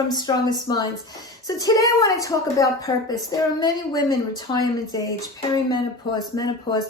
from Strongest Minds. So today I want to talk about purpose. There are many women, retirement age, perimenopause, menopause,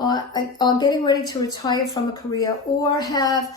are getting ready to retire from a career or have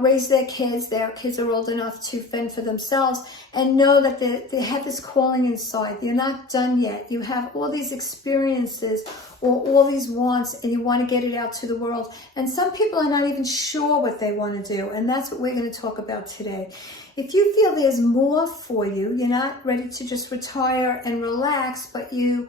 raised their kids are old enough to fend for themselves, and know that they have this calling inside. You're not done yet. You have all these experiences or all these wants, and you want to get it out to the world. And some people are not even sure what they want to do, and that's what we're going to talk about today. If you feel there's more for you, you're not ready to just retire and relax, but you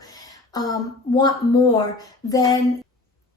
want more, then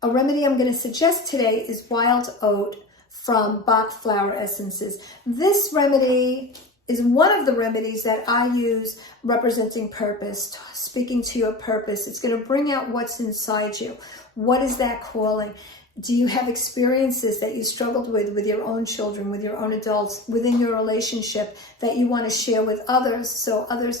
a remedy I'm going to suggest today is wild oat from Bach flower essences. This remedy is one of the remedies that I use representing purpose, speaking to your purpose. It's going to bring out what's inside you. What is that calling? Do you have experiences that you struggled with your own children, with your own adults, within your relationship that you want to share with others so others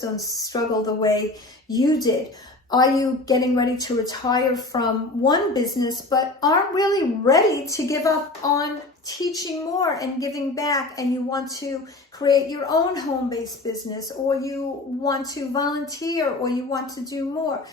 don't struggle the way you did? Are you getting ready to retire from one business but aren't really ready to give up on teaching more and giving back, and you want to create your own home-based business, or you want to volunteer, or you want to do more?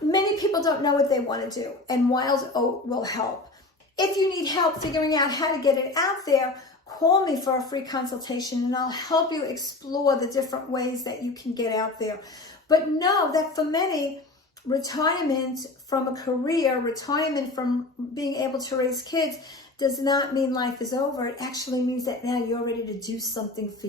Many people don't know what they want to do, and wild oat will help. If you need help figuring out how to get it out there, call me for a free consultation and I'll help you explore the different ways that you can get out there. But know that for many, retirement from a career, retirement from being able to raise kids, does not mean life is over. It actually means that now you're ready to do something for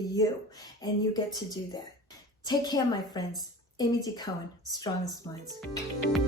you, and you get to do that. Take care, my friends. Amy D. Cohen, Strongest Minds.